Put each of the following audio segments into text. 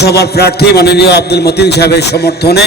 সভার প্রার্থী মাননীয় আব্দুল মতিন সাহেবের সমর্থনে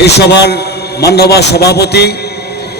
এই সভার মান্যবর সভাপতি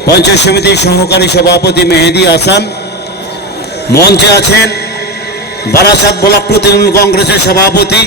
পঞ্চায়েত সমিতির সহকারী সভাপতি মেহেদি হাসান, মঞ্চে আছেন বারাসাত ব্লক তৃণমূল কংগ্রেসের সভাপতি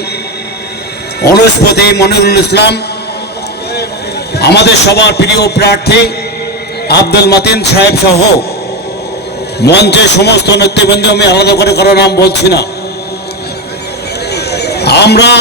অনুষ্পতি মনিরুল ইসলাম, আমাদের সবার প্রিয় প্রার্থী আব্দুল মতিন সাহেব সহ মঞ্চে সমস্ত নেতৃবৃন্দ। আমি আলাদা করে কারো নাম বলছি না। আমরা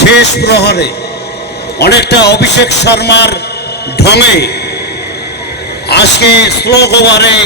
শেষ প্রহরে অনেকটা অভিষেক শর্মার ঢঙে আজকে স্লোক ওভারে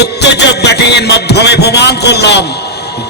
উত্তেজক ব্যাটিংয়ের মাধ্যমে প্রমাণ করলাম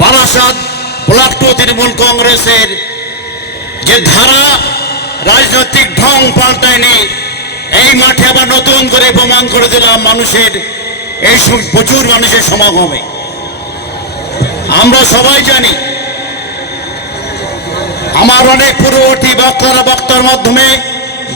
বারাসাত ব্লক তৃণমূল কংগ্রেসের যে ধারা রাজনৈতিক ঢং পাল্টায়নি। এই মাঠে আবার নতুন করে প্রমাণ করে দিলাম মানুষের এই প্রচুর মানুষের সমাগমে। আমরা সবাই জানি, আমার অনেক পূর্ববর্তী বক্তার মাধ্যমে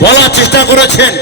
বলার চেষ্টা করেছেন,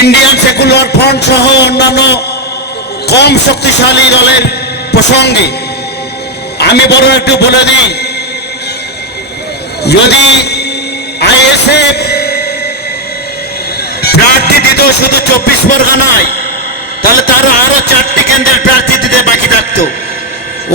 ইন্ডিয়ান সেকুলার ফ্রন্ট সহ অন্যান্য কম শক্তিশালী দলের প্রসঙ্গে আমি বরং একটু বলে দিই, যদি আইএসএফ প্রার্থী দিত শুধু 24 পরগনায়, তাহলে তারা আরো 4টি কেন্দ্রের প্রার্থী দিতে বাকি থাকতো।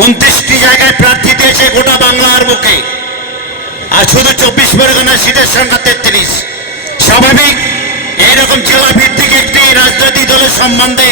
29টি জায়গায় প্রার্থী দিয়েছে গোটা বাংলার বুকে, আর শুধু 24 পরগনা সিটের সংখ্যা 33। স্বাভাবিক এইরকম জেলা ভিত্তিক একটি রাজনৈতিক দলের সম্বন্ধে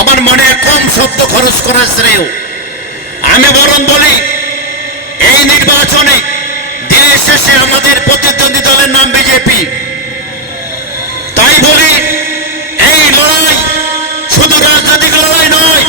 আমার মনে কম শব্দ খরচ করার শ্রেয়। আমি বরং বলি, এই নির্বাচনে দিনের শেষে আমাদের প্রতিদ্বন্দ্বী দলের নাম বিজেপি। তাই বলি, এই লড়াই শুধু রাজনৈতিক লড়াই নয়,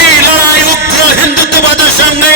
এই লড়াই উগ্র হিন্দুত্ববাদের সঙ্গে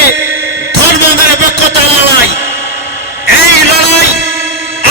ধর্মনিরপেক্ষতার লড়াই। এই লড়াই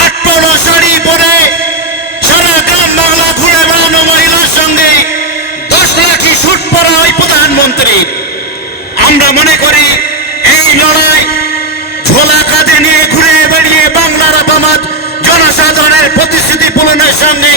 8 শাড়ি পরে সারা গ্রাম বাংলা ঘুরে বেড়ানো মহিলার সঙ্গে 10 লাখি শুট পরা ওই প্রধানমন্ত্রী। আমরা মনে করি এই লড়াই ঝোলা কাঁধে নিয়ে ঘুরে বেড়িয়ে বাংলার আপামাত জনসাধারণের প্রতিশ্রুতি পূরণের সঙ্গে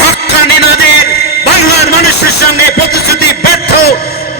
ধাক্কা নিনাদের বাংলার মানুষের সঙ্গে প্রতিশ্রুতি ব্যর্থ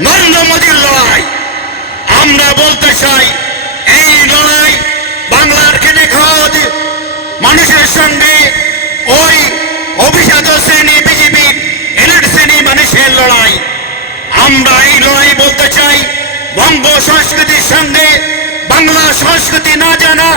নরেন্দ্র মোদীর লড়াই। আমরা বলতে চাই, এই লড়াই বাংলার খেটে খাওয়া মানুষের সঙ্গে ওই অভিজাত শ্রেণী বিজেপির এলিট শ্রেণী মানুষের লড়াই। আমরা এই লড়াই বলতে চাই, বঙ্গ সংস্কৃতির সঙ্গে বাংলা সংস্কৃতি না জানা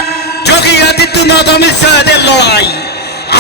যোগী আদিত্যনাথ অমিত শাহের লড়াই।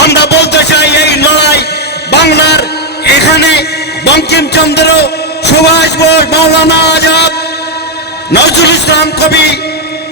আমরা বলতে চাই, এই লড়াই বাংলার এখানে বঙ্কিমচন্দ্র, সুভাষ বোস, মৌলানা আজাদ, নজরুল ইসলাম, কবি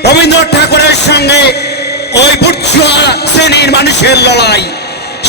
রবীন্দ্রনাথ ঠাকুরের সঙ্গে ওই বুর্জোয়া শ্রেণীর মানুষের লড়াই।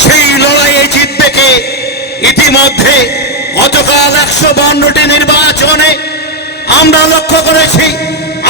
সেই লড়াইয়ে জিতবে কে? ইতিমধ্যে গতকাল 152টি নির্বাচনে আমরা লক্ষ্য করেছি,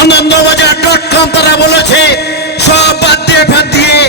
আনন্দবাজার.com তারা বলেছে সব বাদ দিয়ে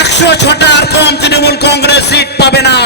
106টা আর কম তৃণমূল কংগ্রেস সিট পাবে না।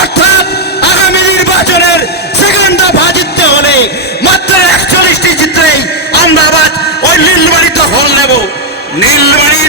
অর্থাৎ আগামী নির্বাচনের সেকেন্ড দফা জিততে হলে মাত্র 41টি জিতলেই আমরা আবার ওই নীলবাড়ি দখল নেব। নীলবাড়ি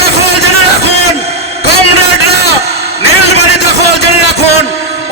দখল জেনে রাখুন কমরেডরা, নীলবাড়ি দখল জেনে রাখুন।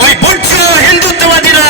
ওই বুর্জ হিন্দুত্ববাদীরা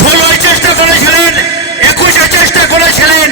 16 চেষ্টা করেছিলেন, 21 চেষ্টা করেছিলেন,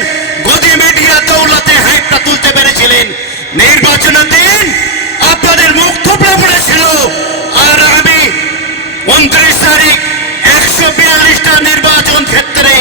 গদি মিডিয়া দৌলতে হাইপটা তুলতে পেরেছিলেন। নির্বাচনের দিন আপনাদের মুখ থুবড়ে পড়েছিল, আর আমি 29 তারিখ 142টা নির্বাচন ক্ষেত্রে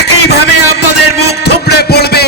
একইভাবে আপনাদের মুখ থুবড়ে পড়বে।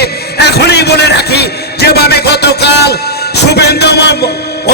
এখনই বলে রাখি, যেভাবে গতকাল শুভেন্দু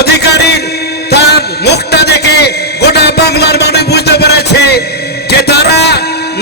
অধিকারীর তার মুখটা দেখে গোটা বাংলার মানুষ বুঝতে পেরেছে যে তারা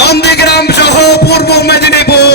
নন্দীগ্রাম সহ পূর্ব মেদিনীপুর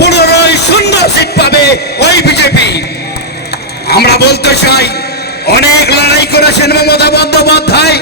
15 সিট পাবে ওই বিজেপি। আমরা বলতে চাই, অনেক লড়াই করেছেন মমতা বন্দ্যোপাধ্যায়,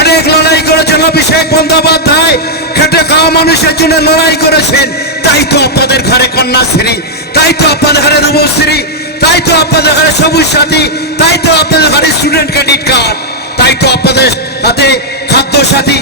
অনেক লড়াই করেছেন অভিষেক বন্দ্যোপাধ্যায়, খেটে খাওয়া মানুষের জন্য লড়াই করেছেন। তাই তো আপনাদের ঘরে কন্যাশ্রী, তাই তো আপনাদের ঘরে রূপশ্রী, তাই তো আপনাদের ঘরে সবুজ সাথী, তাই তো আপনাদের ঘরে স্টুডেন্ট ক্রেডিট কার্ড, তাই তো আপনাদের হাতে খাদ্য সাথী।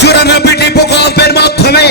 94টি প্রকল্পের মাধ্যমে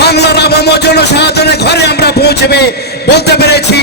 বাংলার আবাম জনসাধারণের ঘরে আমরা পৌঁছবে বলতে পেরেছি।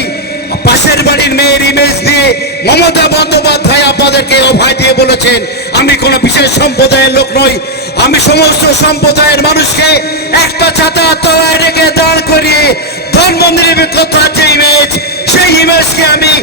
পাশের বাড়ির মেয়ের ইমেজ দিয়ে মমতা বন্দ্যোপাধ্যায় আপনাদেরকে অভয় দিয়ে বলেছেন, আমি কোনো বিশেষ সম্প্রদায়ের লোক নই, আমি সমস্ত সম্প্রদায়ের মানুষকে একটা ছাতা তলায় রেখে দাঁড় করিয়ে ধর্ম নিরপেক্ষতার যে ইমেজ, সেই ইমেজকে আমি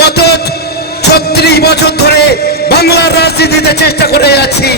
গত 36 বছর ধরে বাংলার রাজনীতিতে চেষ্টা করে যাচ্ছি।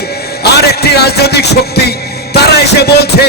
আর একটি রাজনৈতিক শক্তি তারা এসে বলছে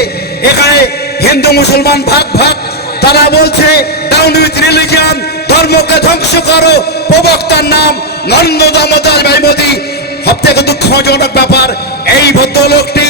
এখানে হিন্দু মুসলমান ভাগ ভাগ, তারা বলছে ডাউন উইথ রিলিজিয়ন, ধর্মকে ধ্বংস করো। প্রবক্তার নাম নরেন্দ্র দামোদর ভাই মোদী। সবথেকে দুঃখজনক ব্যাপার, এই ভদ্রলোকটি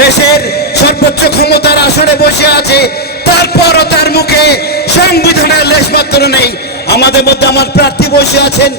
দেশের সর্বোচ্চ ক্ষমতার আসনে বসে আছে, তারপরও তার মুখে সংবিধানের লেশমাত্র নেই। আমাদের মধ্যে আমার প্রার্থী বসে আছেন,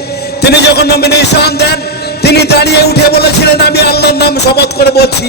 তিনি যখন নমিনেশন দেন তিনি দাঁড়িয়ে উঠে বলেছিলেন আমি আল্লাহর নাম শপথ করে বলছি।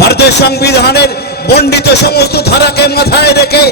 ভারতের সংবিধানের বর্ণিত সমস্ত ধারাকে মাথায় রেখে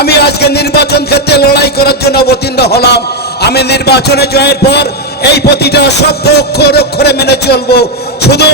আমি আজকে নির্বাচন ক্ষেত্রে লড়াই করার জন্য অবতীর্ণ হলাম। আমি নির্বাচনে জয়ের পর এই প্রতিটা শব্দ অক্ষর অক্ষরে মেনে চলবো। শুধু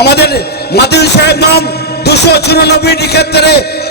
আমাদের মাদুল সাহেব নাম 294টি ক্ষেত্রে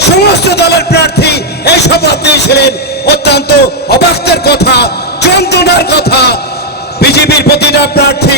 সমস্ত দলের প্রার্থী এই শপথ নিয়েছিলেন। অত্যন্ত অবাকের কথা, যন্ত্রণার কথা, বিজেপির প্রতিটা প্রার্থী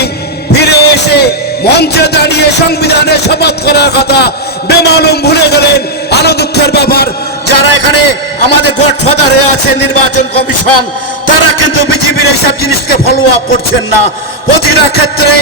ফিরে এসে মঞ্চে দাঁড়িয়ে সংবিধানের শপথ করার কথা বেমালুম ভুলে গেলেন। আরো দুঃখের ব্যাপার, যারা এখানে আমাদের গডফাদার হয়ে আছে নির্বাচন কমিশন, তারা কিন্তু বিজেপির এইসব জিনিসকে ফলো আপ করছেন না। প্রতিটা ক্ষেত্রে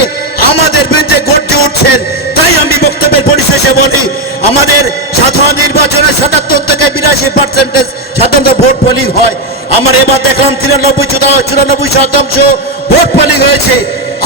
আমাদের বিরুদ্ধে গর্জে উঠছেন। তাই আমি বক্তব্যের পরিশেষে বলি, আমাদের সাধারণ নির্বাচনে 77 থেকে 82% সাধারণত ভোট পোলিং হয়। আমার এবার দেখলাম 93-94% ভোট পোলিং হয়েছে।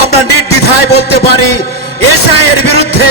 আমরা নির্দ্বিধায় বলতে পারি এসআই এর বিরুদ্ধে,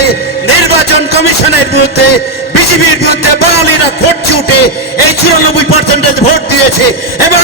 নির্বাচন কমিশনের বিরুদ্ধে, বিজেপির বিরুদ্ধে বাঙালিরা গর্জে উঠে এই 94% ভোট দিয়েছে। এবং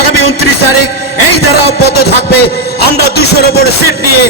আগামী 29 তারিখ এই ধারা অব্যাহত থাকবে। আমরা 200-এর উপরে সিট নিয়ে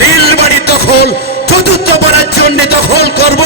নীলবাড়ি দখল চতুর্থবারের জন্য দখল করব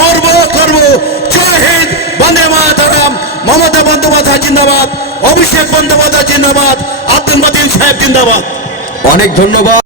করব করব। জয় হিন্দ, বন্দে মাতরম। মমতা বন্দ্যোপাধ্যায় জিন্দাবাদ, অভিষেক বন্দ্যোপাধ্যায় জিন্দাবাদ, আব্দুল মতিন সাহেব জিন্দাবাদ। অনেক ধন্যবাদ।